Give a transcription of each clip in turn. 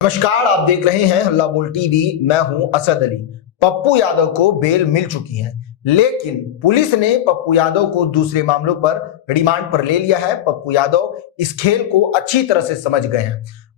नमस्कार, आप देख रहे हैं हल्ला बोल टीवी। मैं हूं असद अली। पप्पू यादव को बेल मिल चुकी है, लेकिन पुलिस ने पप्पू यादव को दूसरे मामलों पर रिमांड पर ले लिया है। पप्पू यादव इस खेल को अच्छी तरह से समझ गए हैं।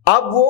अब वो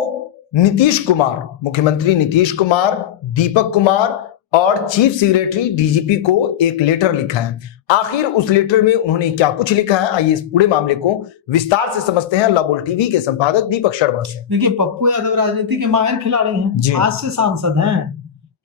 नीतीश कुमार, मुख्यमंत्री नीतीश कुमार, दीपक कुमार और चीफ सेक्रेटरी डीजीपी को एक लेटर लिखा है। आखिर उस लेटर में उन्होंने क्या कुछ लिखा है, आइए इस पूरे मामले को विस्तार से समझते हैं हल्ला बोल टीवी के संपादक दीपक शर्मा से। देखिए, पप्पू यादव राजनीति के माहिर खिलाड़ी हैं, आज से सांसद हैं,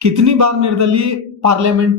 कितनी बार निर्दलीय पार्लियामेंट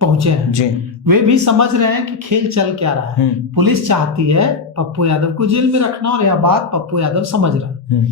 पहुंचे हैं जी। वे भी समझ रहे हैं कि खेल चल क्या रहा है। पुलिस चाहती है पप्पू यादव को जेल में रखना और यह बात पप्पू यादव समझ रहे हैं।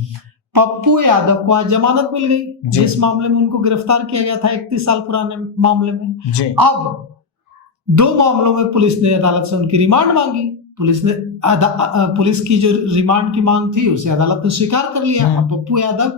पप्पू यादव को आज जमानत मिल गई, जिस मामले में उनको गिरफ्तार किया गया था 31 साल पुराने मामले में। अब 2 मामलों में पुलिस ने अदालत से उनकी रिमांड मांगी। पुलिस की जो रिमांड की मांग थी उसे अदालत ने स्वीकार कर लिया। अब पप्पू यादव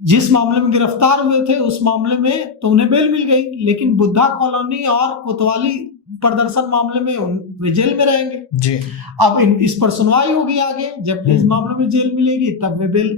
जिस मामले में गिरफ्तार हुए थे उस मामले में तो उन्हें बेल मिल गई, लेकिन बुद्धा कॉलोनी और कोतवाली प्रदर्शन मामले में वे जेल में रहेंगे जी। अब इस पर सुनवाई होगी आगे। जब इस मामले में जेल मिलेगी तब वे बेल,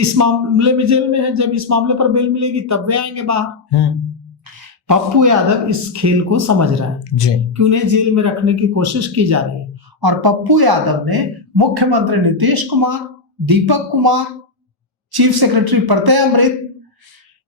इस मामले में जेल में है, जब इस मामले पर बेल मिलेगी तब वे आएंगे बाहर। पप्पू यादव इस खेल को समझ रहा है कि उन्हें जेल में रखने की कोशिश की जा रही है, और पप्पू यादव ने मुख्यमंत्री नीतीश कुमार, दीपक कुमार, चीफ सेक्रेटरी प्रत्यय अमृत,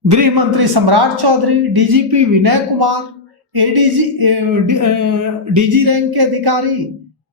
गृह मंत्री सम्राट Chaudhary, DGP Vinay Kumar, DG rank के अधिकारी,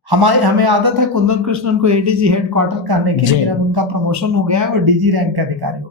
हमें आदत है कुंदन कृष्णन को एडीजी हेडक्वार्टर करने की, लेकिन अब उनका प्रमोशन हो गया है, वो डीजी रैंक के अधिकारी हो।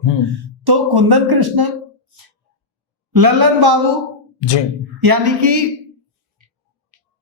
तो कुंदन कृष्णन, ललन बाबू जी, यानी कि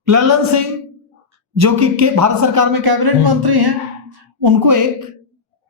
ललन सिंह जो कि भारत सरकार में कैबिनेट मंत्री हैं, उनको एक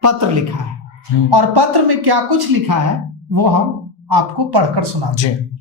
पत्र लिखा है, और पत्र में क्या कुछ लिखा है वो हम आपको पढ़कर सुनाते हैं।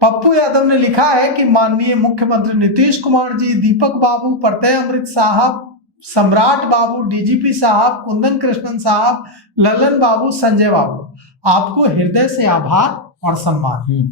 पप्पू यादव ने लिखा है कि माननीय मुख्यमंत्री नीतीश कुमार जी, दीपक बाबू, प्रत्यय अमृत साहब, सम्राट बाबू, डीजीपी साहब, कुंदन कृष्णन साहब, ललन बाबू, संजय बाबू, आपको हृदय से आभार और सम्मान।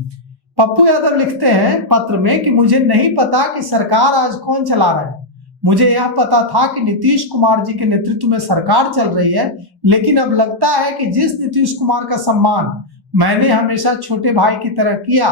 पप्पू यादव लिखते हैं पत्र में कि मुझे नहीं पता कि सरकार आज कौन चला रहा है। मुझे यह पता था कि नीतीश कुमार जी के नेतृत्व में सरकार चल रही है, लेकिन अब लगता है कि जिस नीतीश कुमार का सम्मान मैंने हमेशा छोटे भाई की तरह किया,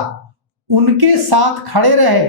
उनके साथ खड़े रहे।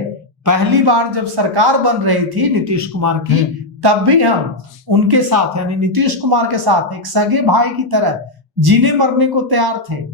पहली बार जब सरकार बन रही थी नीतीश कुमार की, तब भी हम उनके साथ, यानी नीतीश कुमार के साथ एक सगे भाई की तरह जीने मरने को तैयार थे।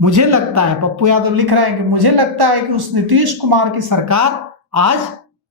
मुझे लगता है, पप्पू यादव लिख रहे हैं कि मुझे लगता है कि उस नीतीश कुमार की सरकार आज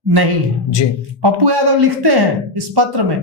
नहीं है जी। पप्पू यादव लिखते हैं इस पत्र में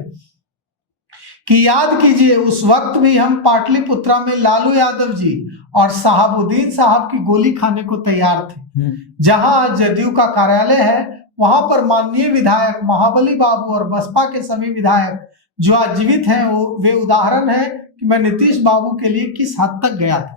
कि याद कीजिए, उस वक्त भी हम पाटलिपुत्रा में लालू यादव जी और शहाबुद्दीन साहब की गोली खाने को तैयार थे। जहां आज जदयू का कार्यालय है, वहां पर माननीय विधायक महाबली बाबू और बसपा के सभी विधायक जो आज जीवित हैं, वे उदाहरण है कि मैं नीतीश बाबू के लिए किस हद तक गया था।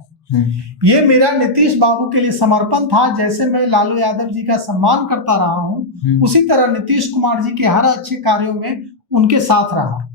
ये मेरा नीतीश बाबू के लिए समर्पण था। जैसे मैं लालू यादव जी का सम्मान करता रहा हूं, उसी तरह नीतीश कुमार जी के हर अच्छे कार्यों में उनके साथ रहा।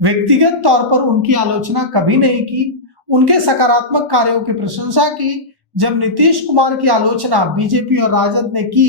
व्यक्तिगत तौर पर उनकी आलोचना कभी नहीं की, उनके सकारात्मक कार्यों की प्रशंसा की। जब नीतीश कुमार की आलोचना बीजेपी और राजद ने की,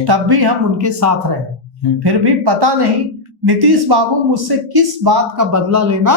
तब भी हम उनके साथ रहे। फिर भी पता नहीं नीतीश बाबू मुझसे किस बात का बदला लेना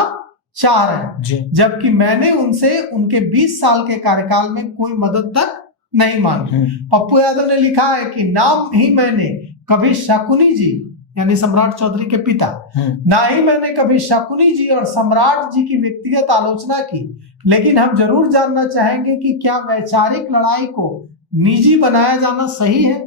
चाह रहे हैं, जबकि मैंने उनसे उनके 20 साल के कार्यकाल में कोई मदद तक नहीं मांगी। पप्पू यादव ने लिखा है कि नाम ही मैंने कभी शकुनी जी, यानी सम्राट चौधरी के पिता, ना ही मैंने कभी शकुनी जी और सम्राट जी की व्यक्तिगत आलोचना की, लेकिन हम जरूर जानना चाहेंगे कि क्या वैचारिक लड़ाई को निजी बनाया जाना सही है?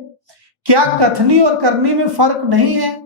क्या कथनी और करनी में फर्क नहीं है?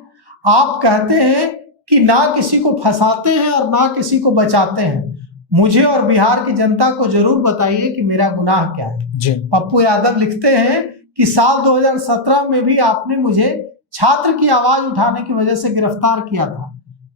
आप कहते हैं कि ना किसी को फंसाते हैं और ना किसी को बचाते हैं। मुझे और बिहार की जनता को जरूर बताइए कि मेरा गुनाह क्या है। पप्पू यादव लिखते हैं कि साल 2017 में भी आपने मुझे छात्र की आवाज उठाने की वजह से गिरफ्तार किया था।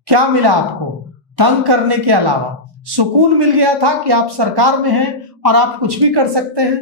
क्या मिला आपको? तंग करने के अलावा सुकून मिल गया था कि आप सरकार में हैं और आप कुछ भी कर सकते हैं।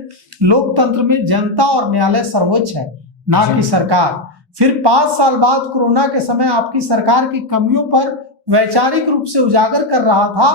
लोकतंत्र में जनता और न्यायालय सर्वोच्च है, ना कि सरकार। फिर 5 साल बाद कोरोना के समय आपकी सरकार की कमियों पर वैचारिक रूप से उजागर कर रहा था,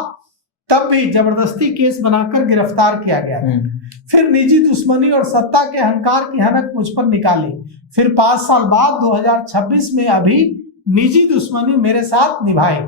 तब भी जबरदस्ती केस बनाकर गिरफ्तार किया गया। फिर निजी दुश्मनी और सत्ता के अहंकार की हनक मुझ पर निकाली। फिर 5 साल बाद 2026 में अभी निजी दुश्मनी मेरे साथ निभाई।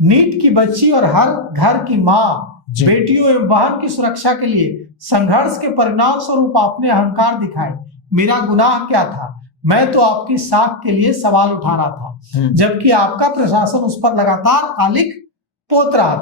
नीट की बच्ची और हर घर की माँ बेटियों एवं बहन की सुरक्षा के लिए संघर्ष के परिणाम स्वरूप आपने अहंकार दिखाए। मेरा गुनाह क्या था? मैं तो आपकी साख के लिए सवाल उठा रहा था, जबकि आपका प्रशासन उस पर लगातार कालिक पोत रहा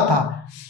था।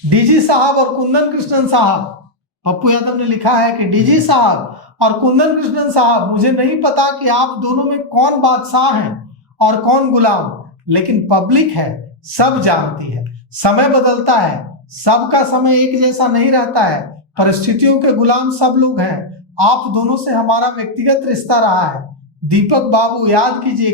डीजी साहब और कुंदन कृष्णन साहब, पप्पू यादव ने लिखा है कि डीजी साहब और कुंदन कृष्णन साहब, मुझे नहीं पता कि आप दोनों में कौन बादशाह हैं और कौन गुलाम, लेकिन पब्लिक है, सब जानती है। समय बदलता है, सबका समय एक जैसा नहीं रहता है, परिस्थितियों के गुलाम सब लोग हैं। आप दोनों से हमारा व्यक्तिगत रिश्ता रहा है। दीपक बाबू, याद कीजिए,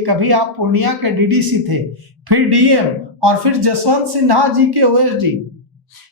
कभी आप पूर्णिया के डीडीसी थे, फिर डीएम और फिर जसवंत सिन्हा जी के ओएसडी।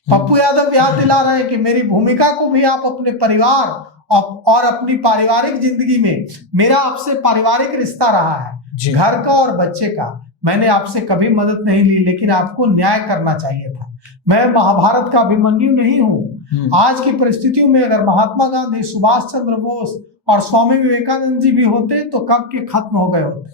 पप्पू यादव याद दिला रहे हैं कि मेरी भूमिका को भी आप अपने परिवार और अपनी पारिवारिक जिंदगी में, मेरा आपसे पारिवारिक रिश्ता रहा है, घर का और बच्चे का। मैंने आपसे कभी मदद नहीं ली, लेकिन आपको न्याय करना चाहिए था। मैं महाभारत का अभिमन्यु नहीं हूँ। आज की परिस्थितियों में अगर महात्मा गांधी, सुभाष चंद्र बोस और स्वामी विवेकानंद जी भी होते तो कब के खत्म हो गए होते।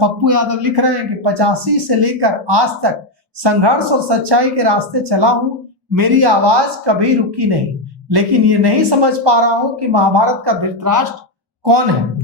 पप्पू यादव लिख रहे हैं कि 85 से लेकर आज तक संघर्ष और सच्चाई के रास्ते चला हूं। मेरी आवाज कभी रुकी नहीं, लेकिन ये नहीं समझ पा रहा हूं कि महाभारत का धृतराष्ट्र कौन है।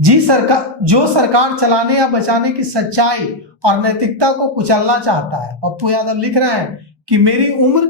जो सरकार चलाने या बचाने की सच्चाई और नैतिकता को कुचलना चाहता है। पप्पू यादव लिख रहे हैं कि मेरी उम्र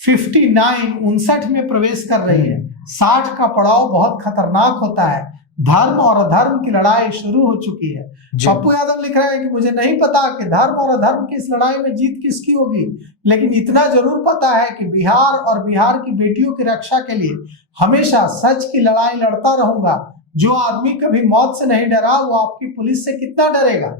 59 में प्रवेश कर रही है। 60 का पड़ाव बहुत खतरनाक होता है। धर्म और अधर्म की लड़ाई शुरू हो चुकी है। पप्पू यादव लिख रहे हैं कि मुझे नहीं पता कि धर्म और अधर्म की इस लड़ाई में जीत किसकी होगी, लेकिन इतना जरूर पता है कि बिहार और बिहार की बेटियों की रक्षा के लिए हमेशा सच की लड़ाई लड़ता रहूंगा। जो आदमी कभी मौत से नहीं डरा, वो आपकी पुलिस से कितना डरेगा।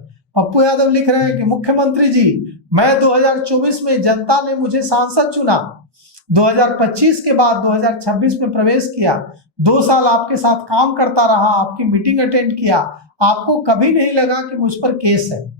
पप्पू यादव लिख रहे हैं कि मुख्यमंत्री जी, मैं 2024 में जनता ने मुझे सांसद चुना, 2025 के बाद 2026 में प्रवेश किया, 2 साल आपके साथ काम करता रहा, आपकी मीटिंग अटेंड किया। आपको कभी नहीं लगा कि मुझ पर केस है।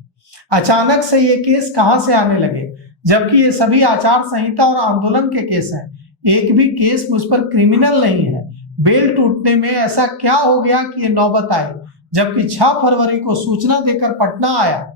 अचानक से ये केस कहां से आने लगे, जबकि ये सभी आचार संहिता और आंदोलन के केस हैं। एक भी केस मुझ पर क्रिमिनल नहीं है। बेल टूटने में ऐसा क्या हो गया कि ये नौबत आई, जबकि 6 फरवरी को सूचना देकर पटना आया।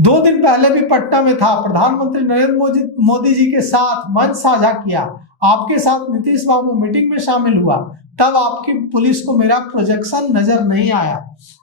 2 दिन पहले भी पटना में था। प्रधानमंत्री नरेंद्र मोदी जी के साथ मंच साझा किया। आपके साथ नीतीश बाबू मीटिंग में शामिल हुआ, तब आपकी पुलिस को मेरा प्रोजेक्शन नजर नहीं आया।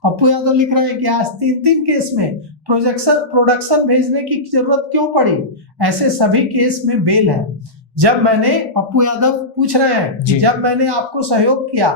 पप्पू यादव लिख रहे हैं कि आज 3 केस में प्रोडक्शन भेजने की जरूरत क्यों पड़ी? ऐसे सभी केस में बेल है। पप्पू यादव पूछ रहे हैं कि जब मैंने आपको सहयोग किया,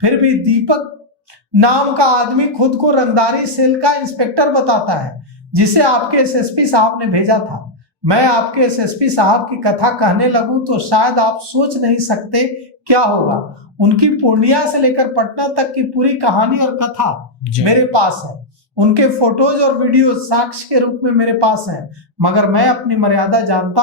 फिर भी दीपक नाम का आदमी खुद को रंगदारी सेल का इंस्पेक्टर बताता है, जिसे आपके एसएसपी साहब ने भेजा था। मैं आपके एसएसपी साहब की कथा कहने लगूं तो शायद आप सोच नहीं सकते क्या होगा। उनकी पूर्णिया से लेकर पटना तक की पूरी कहानी और कथा मेरे पास है। उनके फोटोज और वीडियो साक्ष्य के रूप में मेरे पास हैं, मगर मैं अपनी मर्यादा जानता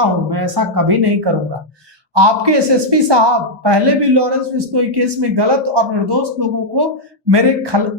हूं, मैं ऐसा कभी नहीं करूंगा। आपके एसएसपी साहब पहले भी लॉरेंस बिश्नोई केस में गलत और निर्दोष लोगों को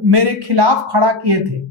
मेरे खिलाफ खड़ा किए थे।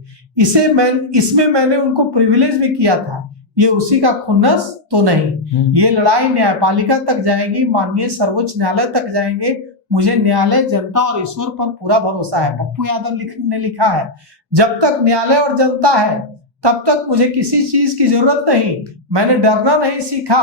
इसमें मैंने उनको प्रिविलेज भी किया था। ये उसी का खुन्नस तो नहीं। ये लड़ाई न्यायपालिका तक जाएगी, माननीय सर्वोच्च न्यायालय तक जाएंगे। मुझे न्यायालय, जनता और ईश्वर पर पूरा भरोसा है। पप्पू यादव ने लिखा है, जब तक न्यायालय और जनता है तब तक मुझे किसी चीज की जरूरत नहीं। मैंने डरना नहीं सीखा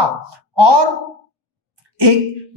और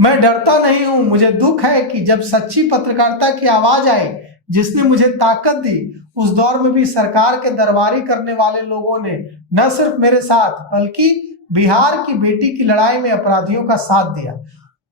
मैं डरता नहीं हूं। मुझे दुख है कि जब सच्ची पत्रकारिता की आवाज आई, जिसने मुझे ताकत दी, उस दौर में भी सरकार के दरबारी करने वाले लोगों ने न सिर्फ मेरे साथ बल्कि बिहार की बेटी की लड़ाई में अपराधियों का साथ दिया।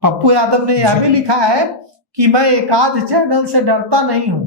पप्पू यादव ने यह भी लिखा है कि मैं एकाध चैनल से डरता नहीं हूं।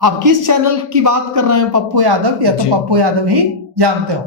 अब किस चैनल की बात कर रहे हैं पप्पू यादव, या तो पप्पू यादव ही जानते हो।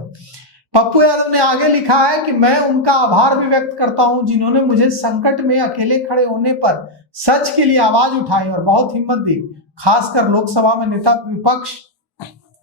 पप्पू यादव ने आगे लिखा है कि मैं उनका आभार भी व्यक्त करता हूं, जिन्होंने मुझे संकट में अकेले खड़े होने पर सच के लिए आवाज उठाई और बहुत हिम्मत दी। खासकर लोकसभा में नेता विपक्ष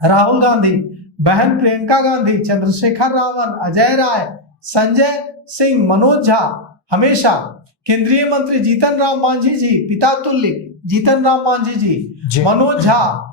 राहुल गांधी, बहन प्रियंका गांधी, चंद्रशेखर रावण, अजय राय, संजय सिंह, मनोज झा, हमेशा केंद्रीय मंत्री जीतन राम मांझी जी, पिता तुल्य जीतन राम मांझी जी, मनोज झा,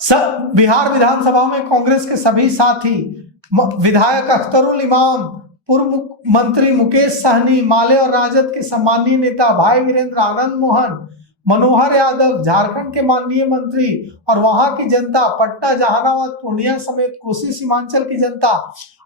सब बिहार विधानसभा में कांग्रेस के सभी साथी, विधायक अख्तरुल इमाम, पूर्व मंत्री मुकेश सहनी, माले और राजद के सम्मानीय नेता भाई वीरेंद्र, आनंद मोहन, मनोहर यादव झारखंड के माननीय मंत्री और वहां की जनता, पटना, जहानाबाद, पूर्णिया समेत कोसी सीमांचल की जनता,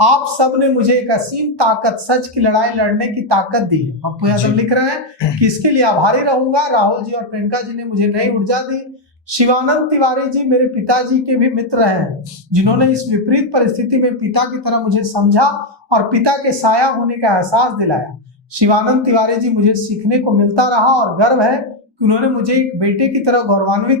आप सब ने मुझे एक असीम ताकत, सच की लड़ाई लड़ने की ताकत दी है। पप्पू यादव लिख रहे हैं कि इसके लिए आभारी रहूंगा। राहुल जी और प्रियंका जी ने मुझे नई ऊर्जा दी। शिवानंद तिवारी जी मेरे पिताजी के भी मित्र हैं, जिन्होंने इस विपरीत परिस्थिति में पिता की तरह मुझे समझा और पिता के साया होने का एहसास दिलाया। शिवानंद तिवारी जी, मुझे सीखने को मिलता रहा और गर्व है कि उन्होंने मुझे एक बेटे की तरह गौरवान्वित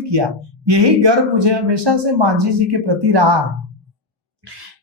किया। यही गर्व मुझे हमेशा से मांझी जी के प्रति रहा है।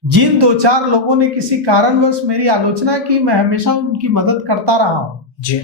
जिन 2-4 लोगों ने किसी कारणवश मेरी आलोचना की, मैं हमेशा उनकी मदद करता रहा हूँ जी।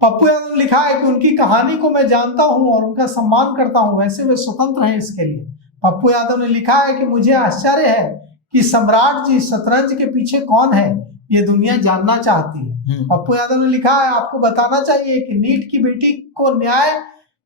पप्पू यादव ने लिखा है कि उनकी कहानी को मैं जानता हूं और उनका सम्मान करता हूं, वैसे वे स्वतंत्र हैं इसके लिए। पप्पू यादव ने लिखा है कि मुझे आश्चर्य है कि सम्राट जी शतरंज के पीछे कौन है, ये दुनिया जानना चाहती है। पप्पू यादव ने लिखा है, आपको बताना चाहिए कि नीट की बेटी को न्याय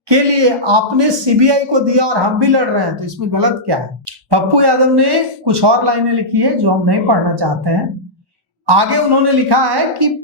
के लिए आपने सीबीआई को दिया और हम भी लड़ रहे हैं, तो इसमें गलत क्या है। पप्पू यादव ने कुछ और लाइनें लिखी है जो हम नहीं पढ़ना चाहते हैं। आगे उन्होंने लिखा है कि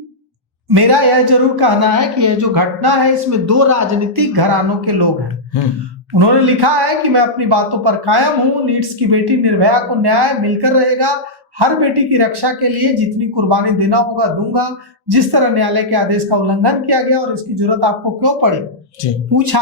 मेरा यह जरूर कहना है कि यह जो घटना है इसमें 2 राजनीतिक घरानों के लोग हैं। उन्होंने लिखा है कि मैं अपनी बातों पर कायम हूं। नीट्स की बेटी निर्भया को न्याय मिलकर रहेगा। हर बेटी की रक्षा के लिए जितनी कुर्बानी देना होगा दूंगा। जिस तरह न्यायालय के आदेश का उल्लंघन किया गया और इसकी जरूरत आपको क्यों पड़ी, पूछा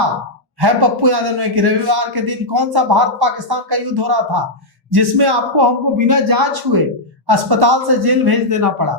है पप्पू यादव ने कि रविवार के दिन कौन सा भारत पाकिस्तान का युद्ध हो रहा था जिसमें आपको हमको बिना जांच हुए अस्पताल से जेल भेज देना पड़ा।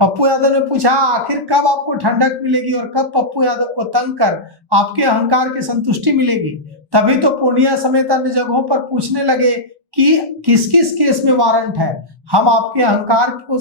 पप्पू यादव ने पूछा आखिर कब आपको ठंडक मिलेगी और कब पप्पू यादव को तंग कर आपके अहंकार की संतुष्टि मिलेगी। तभी तो पूर्णिया समेत अन्य जगहों पर पूछने लगे कि किस किस केस में वारंट है। हम आपके अहंकार को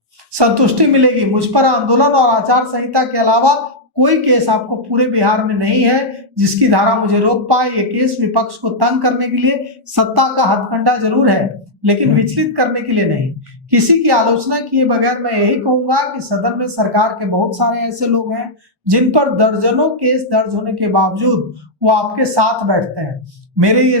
संतुष्टि मिलेगी। मुझ पर आंदोलन और आचार संहिता के अलावा कोई केस आपको पूरे बिहार में नहीं है जिसकी धारा मुझे रोक पाए। ये केस विपक्ष को तंग करने के लिए सत्ता का हथकंडा जरूर है, लेकिन विचलित करने के लिए नहीं। किसी की आलोचना किए बगैर मैं यही कहूंगा कि सदन में सरकार के बहुत सारे ऐसे लोग हैं जिन पर दर्जनों केस दर्ज होने के बावजूद वो आपके साथ बैठते हैं। मेरे ये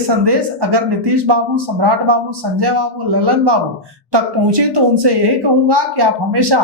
संदेश अगर नीतीश बाबू, सम्राट बाबू, संजय बाबू, ललन बाबू तक पहुंचे तो उनसे यही कहूंगा कि आप हमेशा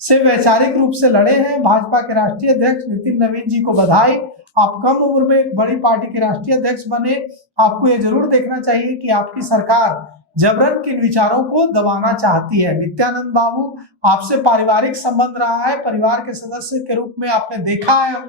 से वैचारिक रूप से लड़े हैं। भाजपा के राष्ट्रीय अध्यक्ष नितिन नवीन जी को बधाई। आप कम उम्र में एक बड़ी पार्टी के राष्ट्रीय अध्यक्ष बने। आपको ये जरूर देखना चाहिए कि आपकी सरकार जबरन किन विचारों को दबाना चाहती है। नित्यानंद बाबू, आपसे पारिवारिक संबंध रहा है, परिवार के सदस्य के रूप में आपने देखा है।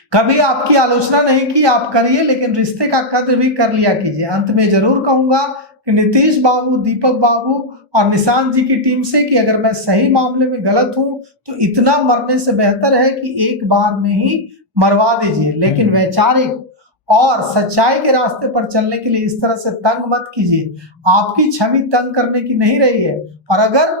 कभी आपकी आलोचना नहीं की, आप करिए, लेकिन रिश्ते का कद्र भी कर लिया कीजिए। अंत में जरूर कहूंगा कि नीतीश बाबू, दीपक बाबू और निशांत जी की टीम से कि अगर मैं सही मामले में गलत हूं तो इतना मरने से बेहतर है कि एक बार में ही मरवा दीजिए, लेकिन वैचारिक और सच्चाई के रास्ते पर चलने के लिए इस तरह से तंग मत कीजिए। आपकी छवि तंग करने की नहीं रही है, और अगर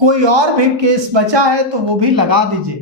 कोई और भी केस बचा है तो वो भी लगा दीजिए।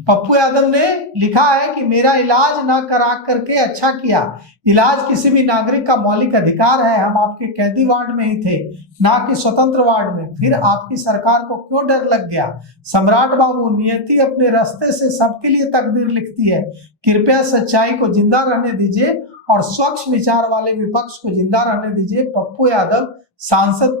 पप्पू यादव ने लिखा है कि मेरा इलाज ना करा करके अच्छा किया। इलाज किसी भी नागरिक का मौलिक अधिकार है। हम आपके कैदी वार्ड में ही थे, ना कि स्वतंत्र वार्ड में। फिर आपकी सरकार को क्यों डर लग गया? सम्राट बाबू, नियति अपने रास्ते से सबके लिए तकदीर लिखती है। कृपया सच्चाई को जिंदा रहने दीजिए और स्वच्छ विचार वाले विपक्ष को जिंदा रहने दीजिए। पप्पू यादव, सांसद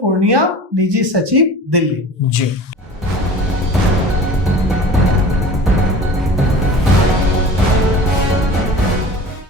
पूर्णिया, निजी सचिव, दिल्ली। जी।